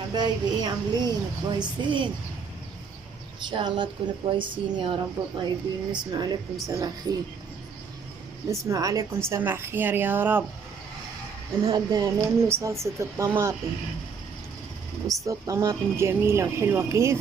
حبايبي، ايه عاملين؟ كويسين؟ ان شاء الله تكونوا كويسين يا رب وطيبين. نسمع عليكم سمع خير يا رب. النهارده هنعملوا صلصة الطماطم. بصوا الطماطم جميلة وحلوة كيف.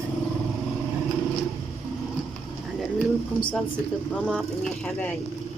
هنعملوا لكم صلصة الطماطم يا حبايبي.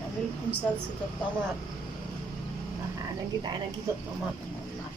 هعمل لكم صلصة الطماطم. عناقيد الطماطم والله.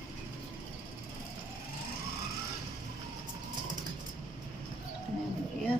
نعمل ايه؟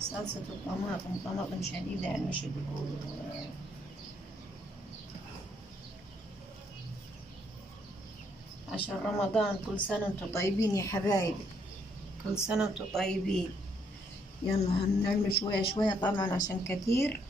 صلصة الطماطم، طماطم شديدة يعني مش بيقولوا. عشان رمضان. كل سنة وانتم طيبين يا حبايبي، كل سنة وانتم طيبين. يلا هنعمل شوية شوية طبعا عشان كتير.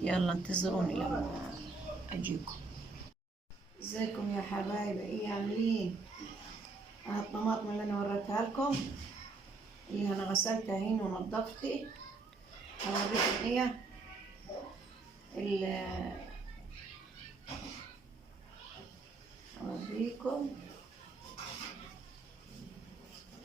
يلا انتظروني لما اجيكم. ازيكم يا حبايبي، ايه عاملين؟ انا الطماطم اللي انا وريتها لكم اللي انا غسلتها هنا ونضفتها. هوريكم ايه اوريكم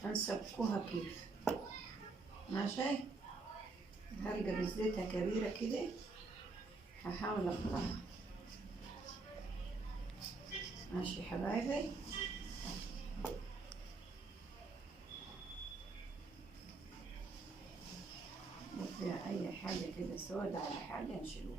هنسبكوها كيف. ماشي. هلقى بزيتها كبيرة كده، هحاول اطلعها. ماشي يا حبايبي. فيها اي حاجة كده سودة على حاجة نشيلوها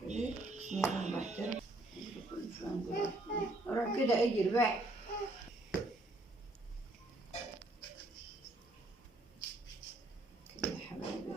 كده. اسمها بحترم. اروح كده اجي البحر كده يا حبايبي.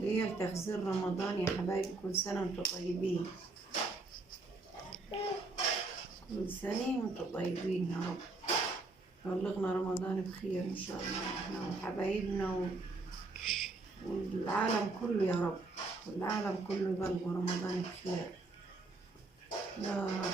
دي لتخزين رمضان يا حبايبي. كل سنة وانتم طيبين، كل سنة وانتم طيبين يا رب. بلغنا رمضان بخير ان شاء الله، احنا وحبايبنا والعالم كله يا رب. والعالم كله يبلغوا رمضان بخير يا رب.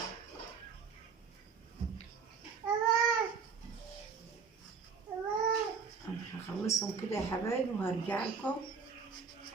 هخلصهم كده يا حبايبي وهرجع لكم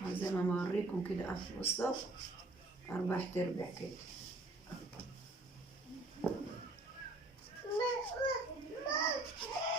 زي ما اوريكم كده. وسط 4/4 كده.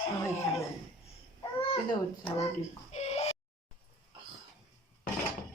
يا حبايبي كده وتوريكم.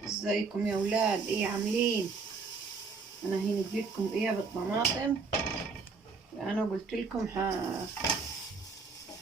ازيكم يا ولاد، ايه عاملين؟ انا هنا جبتكم ايه بالطماطم. انا قلت لكم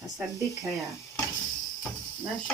هسبكها يعني. ماشي.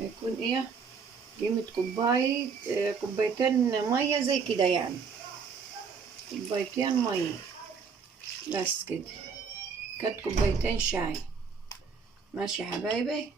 هيكون ايه قيمة كوبايتين مية زي كده يعني. كوبايتين مية بس كده. كانت كوبايتين شاي. ماشي يا حبايبي.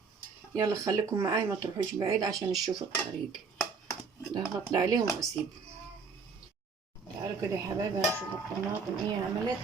يلا خليكم معاي، ما تروحوش بعيد عشان تشوفوا الطريق. ده هطلع عليهم واسيب. تعالوا كده يا حبايبي هنشوف الطماطم ايه عملت.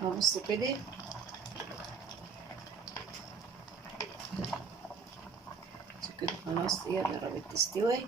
هبصوا كده. كده خلاص ايه قربت تستوي.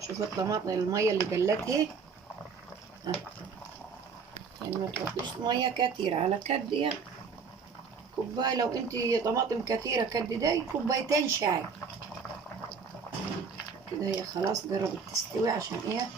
شوفوا الطماطم المية اللي بلتها. يعني ما تحطيش مية كتير على كد يعني. كوباية لو انتي طماطم كتيرة كد دي كوبايتين شاي كده. هي خلاص قربت تستوي عشان ايه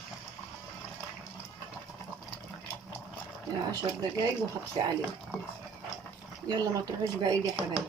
10 دقايق وهطفي عليه. يلا ما تروحوش بعيد يا حبايبي.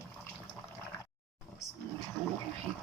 بسم الله الرحمن الرحيم.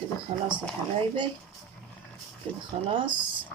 كده خلاص يا حبايبي، كده خلاص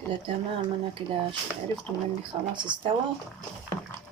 كده تمام. انا كده عرفتم اني خلاص استوى.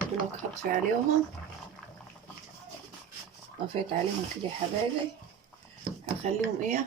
دلوقتي هطفي عليهم. طفيت عليهم كده يا حبايبي. هخليهم ايه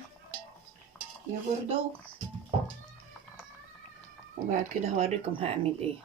يبردوا، وبعد كده هوريكم هعمل ايه.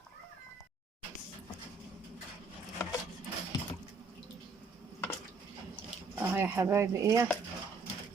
يا حبايبي ايه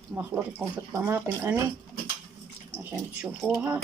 مخلوطكم في الطماطم اني عشان تشوفوها.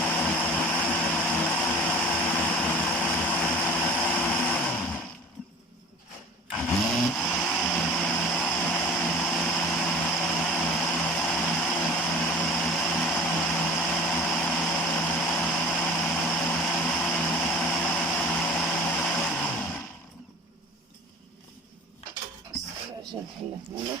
عشان الحلة تملت.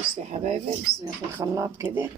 بصوا يا حبايبي، بصوا في الخلاط كده.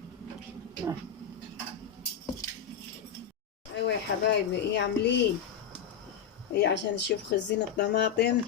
ايوه يا حبايبي ايه عاملين ايه عشان نشوف خزين الطماطم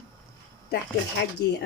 تحت الحجي.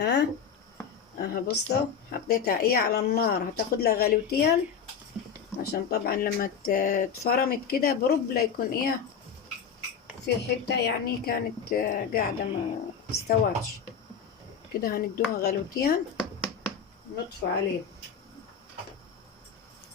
بصوا حطيتها ايه على النار، هتاخد لها غلوتين عشان طبعا لما اتفرمت كده برب لا يكون ايه في حتة يعني كانت قاعدة ما استوتش كده. هندوها غلوتين ونطفو عليه.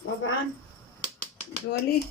طبعا دولي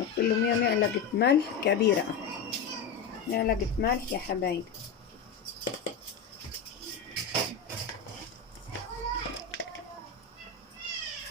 نحط له 100 معلقة ملح كبيرة، معلقة ملح يا حبايبي،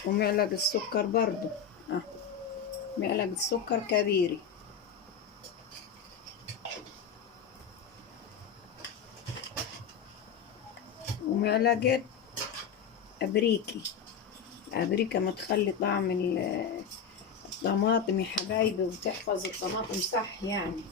ومعلقة سكر برضو، معلقة سكر كبيرة، ومعلقة أبريكي. الأبريكة ما تخلي طعم الطماطم يا حبايبي وتحفظ الطماطم صح يعني.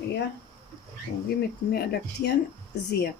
وقيمة معلقتين زيت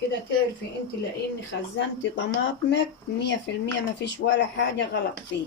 كده. تعرفي انت لاني خزنتي طماطمك 100%، ما فيش ولا حاجة غلط فيه.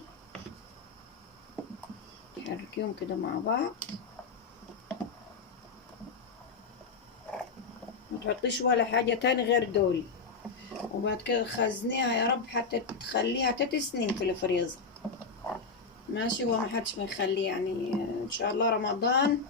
حركيهم كده مع بعض، ما تحطيش ولا حاجة تاني غير دول. وبعد كده خزنيها يا رب حتى تخليها 3 سنين في الفريزر ماشي. هو ما حدش بيخليه يعني ان شاء الله رمضان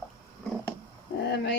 ما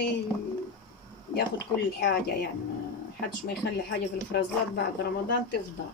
ياخد كل حاجة يعني، ما حدش ما يخلي حاجة في الفريزر بعد رمضان تفضل.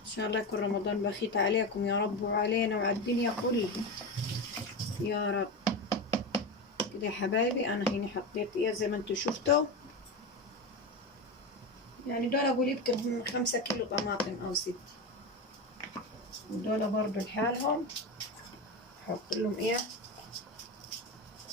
ان شاء الله يكون رمضان بخيت عليكم يا رب وعلينا وعلى الدنيا كلها يا رب. كده يا حبايبي انا هنا حطيت ايه زي ما انتوا شفتوا يعني. دول اقول يمكن 5 كيلو طماطم او 6، ودول برضو لحالهم احط لهم ايه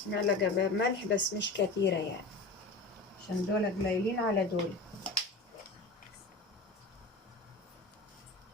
معلقة ملح بس مش كتيرة يعني عشان دول قليلين على دول.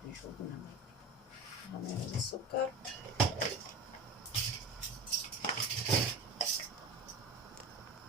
نشوف هنعمل السكر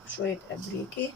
شوية أبريكي،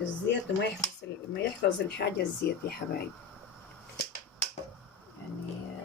الزيت ما يحفظ الحاجة الزيت يا حبايبي يعني،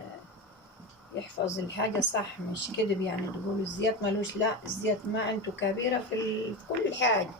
يحفظ الحاجة صح مش كذب يعني تقولوا الزيت ملوش، لا الزيت ما عنده كبيرة في كل حاجة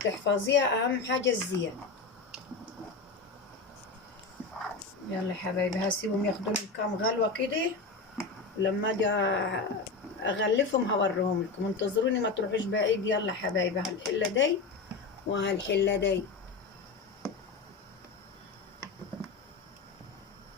تحفظيها. أهم حاجة الزيت. يلا يا حبايبي هسيبهم ياخدوا لهم كام غلوة كده، ولما اجي اغلفهم هوريهم لكم. انتظروني ما تروحوش بعيد. يلا حبايبي هالحلة دي وهالحلة دي.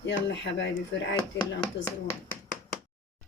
يلا حبايبي في رعاية الله انتظروني.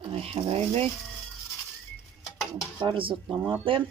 يا حبايبي فرز الطماطم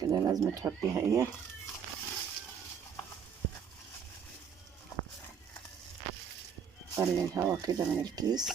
كده لازم تحطيها ايه طلي الهواء كده من الكيس.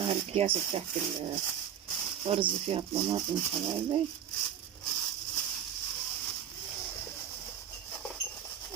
الأكياس بتاعت الأرز فيها الطماطم يا حبايبي.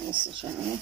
بس عشان ايه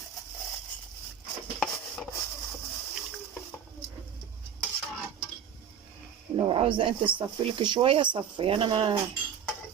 لو عاوزة انت تصفي لك شوية صفي، انا ما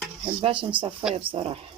بحبهاش مصفية بصراحة.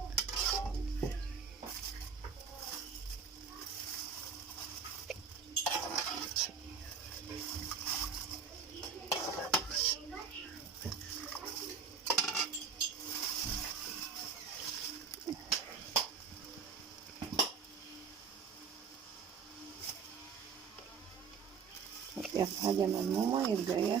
حطيها في حاجة ملمومة يبقى ايه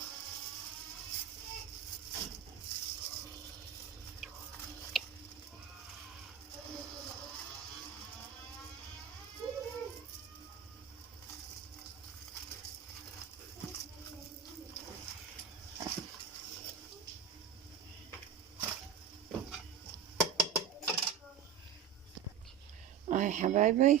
يا حبايبي.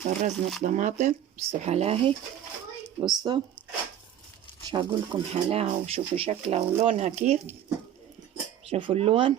فرزنا الطماطم بصوا حلاهي، بصوا مش هقولكم حلاها، وشوفوا شكلها ولونها كيف، شوفوا اللون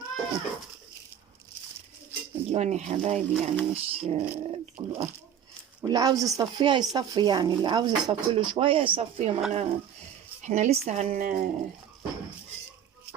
يا حبايبي، يعني مش تقولوا واللي عاوز يصفيها يصفي، يعني اللي عاوز يصفي له شوية يصفيهم. احنا لسه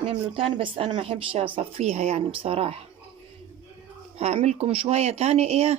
نعمله تاني، بس انا ما احبش اصفيها يعني بصراحة. هعملكم شوية تاني ايه،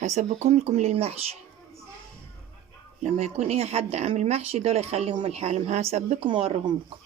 هسبكم لكم للمحشي لما يكون ايه حد عامل محشي، دول يخليهم الحالم، هسبكم واوريهم لكم.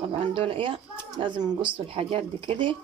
طبعا دول ايه لازم نقصوا الحاجات دي كده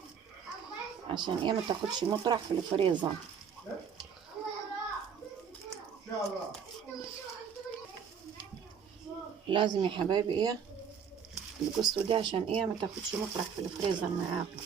عشان ايه ما تاخدش مطرح في الفريزر. لازم يا حبايبي ايه القصة دي عشان ايه ما تاخدش مطرح في الفريزر معاكم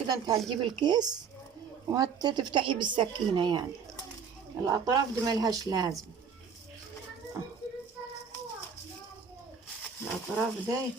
كده انت هتجيب الكيس وهتفتحي بالسكينة، يعني الاطراف دي ملهاش لازم، الاطراف دي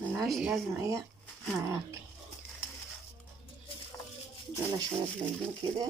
ملهاش لازم ايه معاك. دول شوية بلدين كده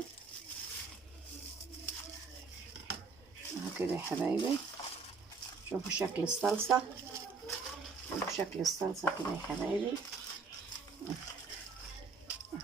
اهو كده يا حبايبي. شوفوا شكل الصلصة، شوفوا شكل الصلصة كده يا حبايبي،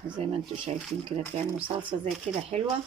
زي ما انتوا شايفين كده. تعملوا صلصة زي كده حلوة.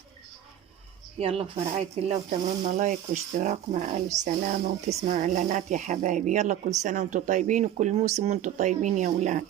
يلا في رعاية الله، وتعملوا لنا لايك واشتراك مع ألف سلامة، وتسمعوا إعلانات يا حبايبي. يلا كل سنة وانتوا طيبين، وكل موسم وانتوا طيبين يا أولاد.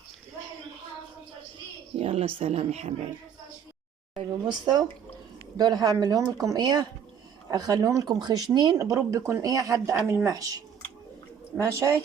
يلا سلام يا حبايبي. بصوا دول هعملهم لكم ايه، اخليهم لكم خشنين بربكم ايه حد عامل محشي ماشي.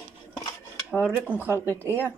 هوريكم خلطة ايه،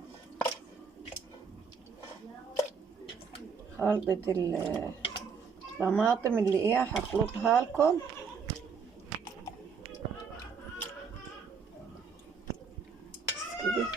خلطة الطماطم اللي ايه هخلطها لكم. كده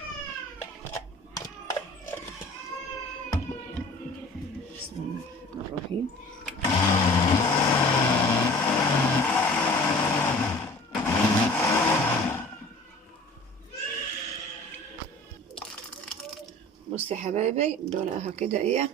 بسم الله الرحمن الرحيم. بصي يا حبايبي دول اهو كده ايه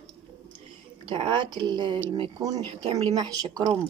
بتاعات لما يكون هتعملي محشي كرنب،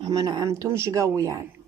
ما نعمتهمش قوي يعني.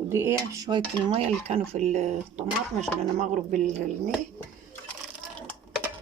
ودي ايه شوية المية اللي كانوا في الطماطم عشان انا مغرب بالنيه.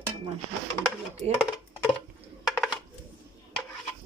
طبعا هحط لك ايه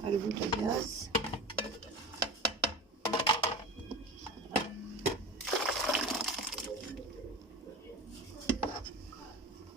على البوتاجاز.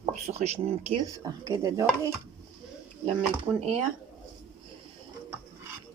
بصوا خشنين كيف كده دولي لما يكون ايه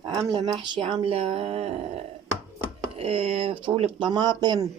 عاملة محشي، عاملة فول بطماطم،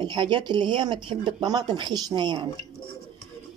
الحاجات اللي هي ما تحب الطماطم خشنة يعني.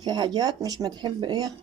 في حاجات مش ما تحب ايه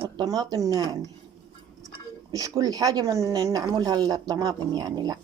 الطماطم ناعمة، مش كل حاجة من نعملها الطماطم يعني، لا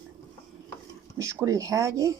مش كل حاجة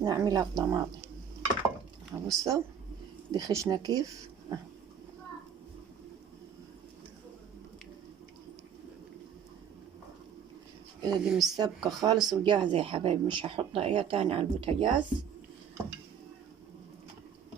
نعملها الطماطم. بصوا دي خشنة كيف كده، دي مش سابقة خالص وجاهزة يا حبايبي. مش هحطها ايه تاني على البوتاجاز،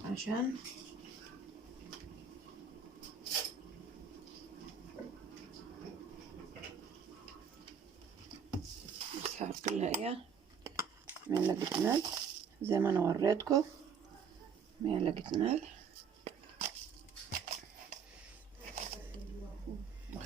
عشان بس هحط لها ايه معلقة ملح زي ما انا وريتكم، معلقة ملح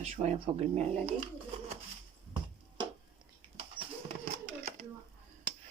شوية فوق المعلقة،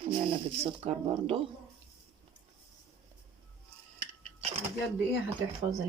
معلقة سكر برضو. بجد ايه هتحفظ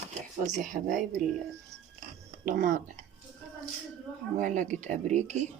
هتحفظ يا حبايبي الطماطم. معلقة ابريكي،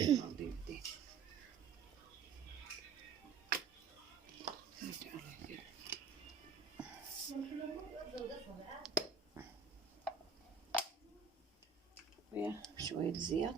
نضيف دي شوية زيت،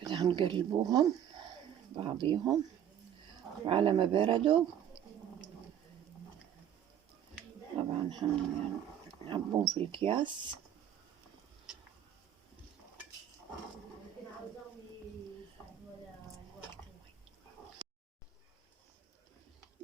كده هنقلبوهم بعضيهم، وعلى ما بردوا طبعا هنعبوهم في الأكياس.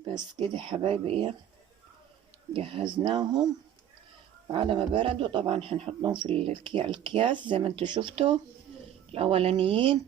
بس كده حبايبي ايه جهزناهم، وعلى ما بردوا طبعا هنحطهم في الأكياس زي ما انتوا شفتوا الأولانيين.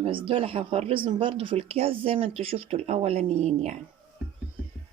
بس دول هفرزهم برضو في الأكياس زي ما انتوا شفتوا الأولانيين يعني.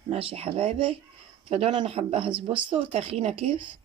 ماشي حبايبي، فدول انا حباها بصوا تخينة كيف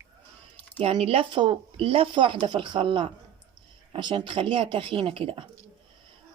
يعني، لفة واحدة في الخلاط عشان تخليها تخينة كده.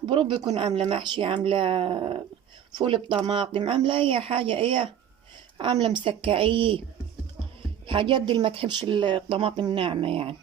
برب يكون عاملة محشي، عاملة فول بطماطم، عاملة اي حاجة ايه، عاملة مسكعية، الحاجات دي اللي ما تحبش الطماطم ناعمة يعني.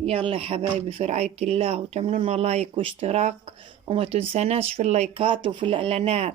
يلا يا حبايبي في رعاية الله، وتعملوا لنا لايك واشتراك، وما تنساناش في اللايكات وفي الاعلانات.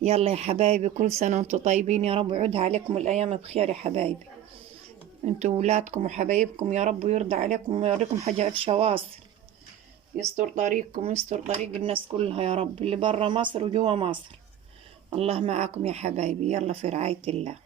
يلا يا حبايبي كل سنة وانتم طيبين يا رب، ويعودها عليكم الأيام بخير يا حبايبي، انتوا ولادكم وحبايبكم يا رب، ويرضى عليكم ويوريكم حاجة في شواصر، يستر طريقكم ويستر طريق الناس كلها يا رب، اللي برا مصر وجوا مصر. الله معاكم يا حبايبي، يلا في رعاية الله.